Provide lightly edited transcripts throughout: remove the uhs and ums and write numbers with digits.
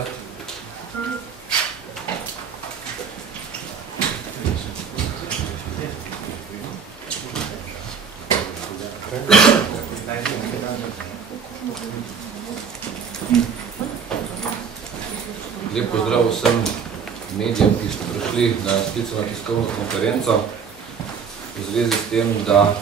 Lep pozdrav vsem medijem, ki ste prišli na sklicano tiskovno konferenco v zvezi s tem, da v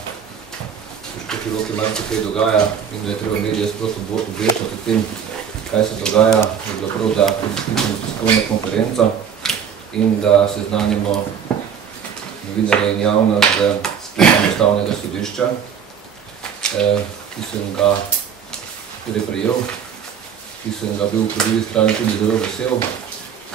Škofji Loki kaj dogaja in da je treba medije sploh obveščati o tem, kaj se dogaja, je bilo prav, da sklicamo tiskovno konferenco in da seznanimo novinarje in javnost z sklepom Ustavnega sodišča, ki sem ga prejel, ki sem ga bil po drugi strani tudi zelo vesel,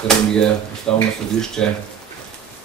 ker mi je Ustavno sodišče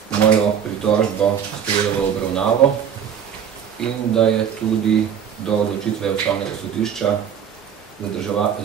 mojo pritožbo sprejelo v obravnavo in da je tudi do odločitve Ustavnega sodišča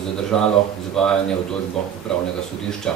zadržalo izvajanje odločbo Upravnega sodišča.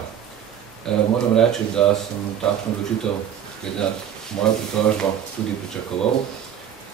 Moram reči, da sem takšno odločitev glede na mojo pritožbo tudi pričakoval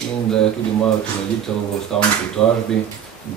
in da je tudi moja utemeljitev v ustavni pritožbi,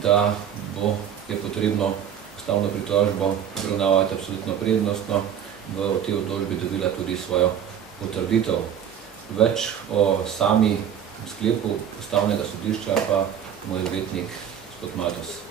da je potrebno ustavno pritožbo obravnavati absolutno prednostno, v tej odločbi dobila tudi svojo potrditev. Več o sami sklepu Ustavnega sodišča pa moj odvetnik gospod Matos.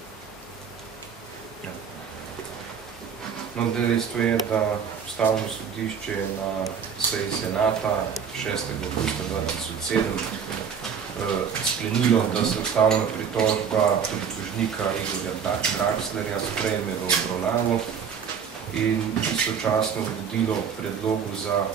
No, dejstvo je, da Ustavno sodišče na seji Senata 6. avgusta 2007 sklenilo, da se ustavna pritožba pritožnika Igorja Draxlerja sprejme v obravnavo in istočasno vodilo predlogu za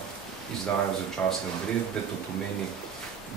izdajo začasne odredbe. To pomeni,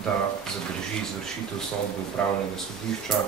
da zadrži izvršitev sodbe Upravnega sodišča,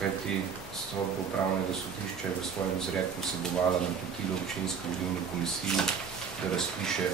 kajti sodba Upravnega sodišča je v svojem izreku vsebovala napotilo občinske volilne komisiji, da razpiše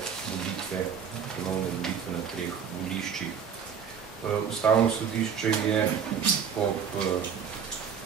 ponovne volitve na 3 voliščih. Ustavno sodišče je po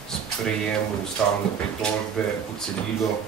sprejemu ustavne pritožbe ocenilo,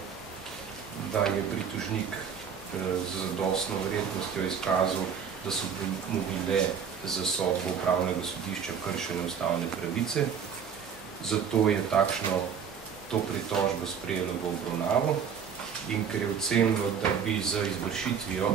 da je pritožnik z zadostno verjetnostjo izkazal, da so mu bile za sodbo Upravnega sodišča kršene ustavne pravice. Zato je to pritožbo sprejelo v obravnavo in ker je ocenilo, da bi z izvršitvijo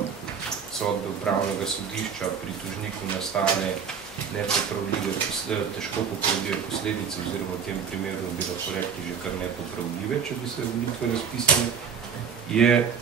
sodbe Upravnega sodišča pritožniku nastale težko popravljive posledice, oziroma v tem primeru bi lahko rekli že kar nepopravljive, če bi se volitve razpisane, je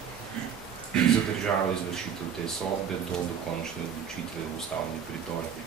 zadržalo izvršitev te sodbe do dokončne odločitve v ustavni pritožbi.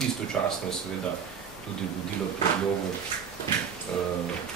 Istočasno je seveda tudi vodilo predlogu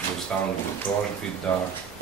v ustavni pritožbi, da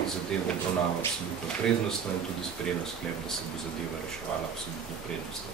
zadevo obravnava absolutno prednostno in tudi sprejelo sklep, da se bo zadeva reševala absolutno prednostno.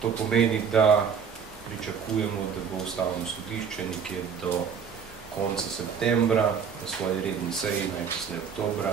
To pomeni, da pričakujemo, da bo Ustavno sodišče nekje do konca septembra na svoji redni seji, najkasneje oktobra,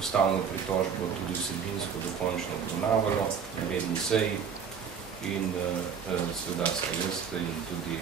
ustavno pritožbo tudi vsebinsko dokončno obravnavalo na redni seji in seveda jaz in tudi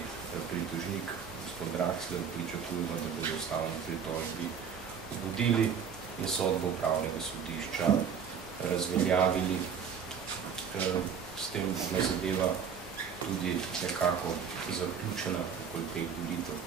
pritožnik, gospod Draxler, pričakujemo, da bodo ustavni pritožbi obudili in sodbo Upravnega sodišča razveljavili. S tem bo zadeva tudi nekako zaključena okoli teh volitev.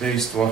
Dejstvo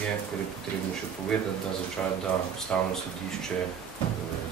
je, kar je potrebno še povedati, da Ustavno sodišče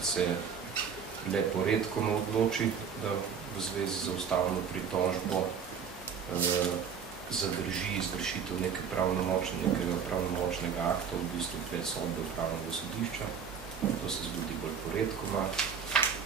se le poredkoma odloči, da v zvezi z ustavno pritožbo zadrži izvršitev nekega pravnomočnega akta, v bistvu pred sodbe Upravnega sodišča. To se zgodi bolj poredkoma.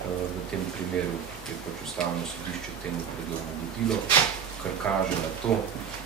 V tem primeru je pač Ustavno sodišče temu predlogu vodilo, kar kaže na to,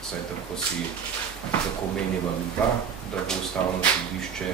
saj tako meniva dva, da bo Ustavno sodišče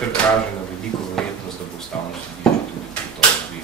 kar kaže na veliko verjetnost, da bo Ustavno sodišče tudi pritožbi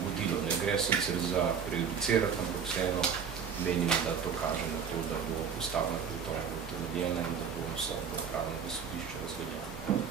vodilo. Ne gre sicer za prejudicirati, ampak vseeno menimo, da to kaže na to, da bo ustavna pritožba utemeljena in da bo sodba Upravnega sodišča razveljavljena.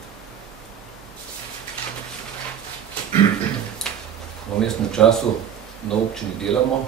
V vmesnem času na občini delamo.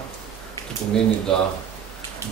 To pomeni, da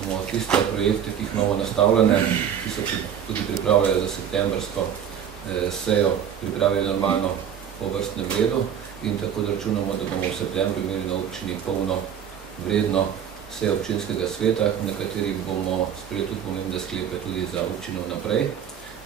bomo tiste projekte, ki jih imamo nastavljene, ki so tudi pripravljali za septembrsko sejo, pripravili normalno po vrstnem redu in tako da računamo, da bomo v septembru imeli na občini polno vredno sejo občinskega sveta, na katerih bomo sprejeli tudi pomembne sklepe tudi za občino naprej.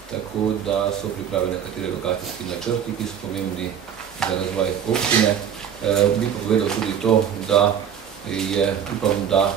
tako da so pripravljeni nekatere lokacijski načrti, ki so pomembni za razvoj občine. Bi pa povedal tudi to, da upam, da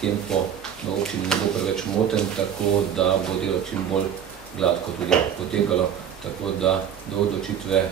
tempo na občini ne bo preveč moten, tako da bo delo čim bolj gladko tudi potekalo, tako da do odločitve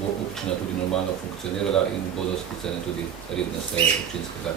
bo občina tudi normalno funkcionirala in bodo sklicane tudi redne seje občinskega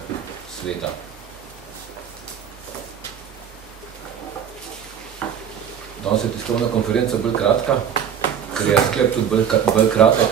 sveta. Danes je tiskovna konferenca bolj kratka, ker je sklep tudi bolj kratek,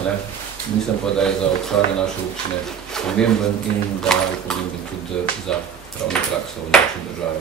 mislim pa, da je za občane naše občine pomemben in da je pomemben tudi za pravno prakso v naši državi.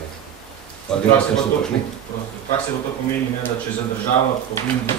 Pa praksi bo to pomeni, da če zadržava,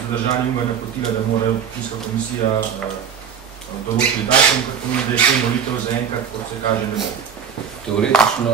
zadržanje ima napotila, da mora občinska komisija določiti datum, kar pomeni, da je tem volitev zaenkrat, kot se kaže, ne bo. Teoretično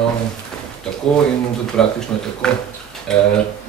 tako in tudi praktično tako.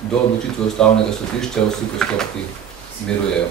Do odločitve ustavnega sodišča vsi postopki mirujejo.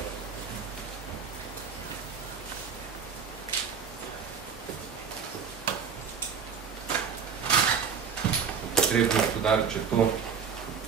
Potrebno podariti to,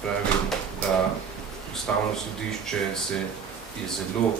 pravi, da ustavno sodišče je zelo,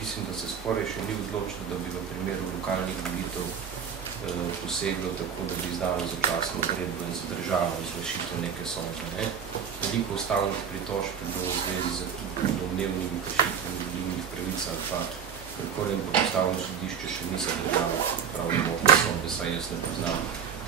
mislim, da se skoraj še ni odločilo, da bi v primeru lokalnih volitev poseglo tako, da bi izdalo začasno odredbo in zadržalo izvršitev neke sodbe. Veliko ustavnih pritožb je bilo v zvezi z domnevnimi kršitvami volilnih pravic ali pa karkoli, ampak ustavno sodišče še ni zadržalo pravnomočne sodbe, saj jaz ne poznam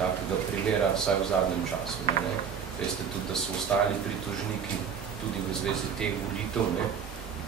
takega primera, vsaj v zadnjem času. Veste tudi, da so ostali pritožniki tudi v zvezi teh volitev,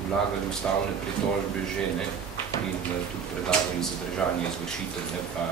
vlagali ustavne pritožbe že in tudi predlagali zadržanje izvršitev, pa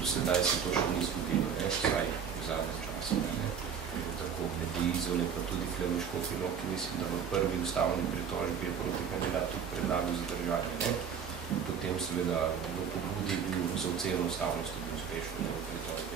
do sedaj se to še ni zgodilo, vsaj v zadnjem času. Tako glede Izole, pa tudi Škofja Loki, mislim, da v prvi ustavni pritožbi je proti kandidatu tudi predlagal zadržanje. Potem seveda v pobudi bil za oceno ustavnosti bil uspešen v pritožbi.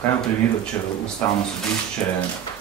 Kaj v primeru, če ustavno sodišče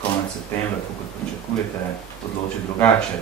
konec septembra, kot pričakujete, odloči drugače,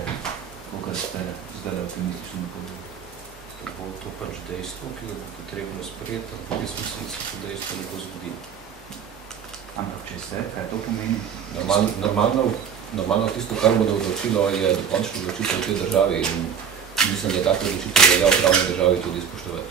kot ste zdaj optimistično napovedali? Bo to pač dejstvo, ki ga bo potrebno sprejeti, ampak jaz mislim, da se to dejstvo ne bo zgodilo. Ampak če se, kaj to pomeni? Normalno tisto, kar bodo odločilo, je dokončno odločitev v tej državi in mislim, da je tako odločitev velja v pravni državi tudi spoštovati.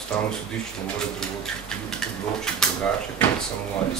Ustavno sodišče ne more odločiti drugače, kot samo ali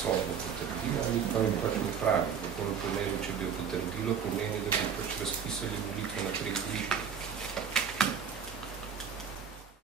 sodbo potrdilo, ali pa jim pač ne pravi. V primeru, če bi jo potrdilo, pomeni, da bi pač razpisali volitve na 3 voliščih.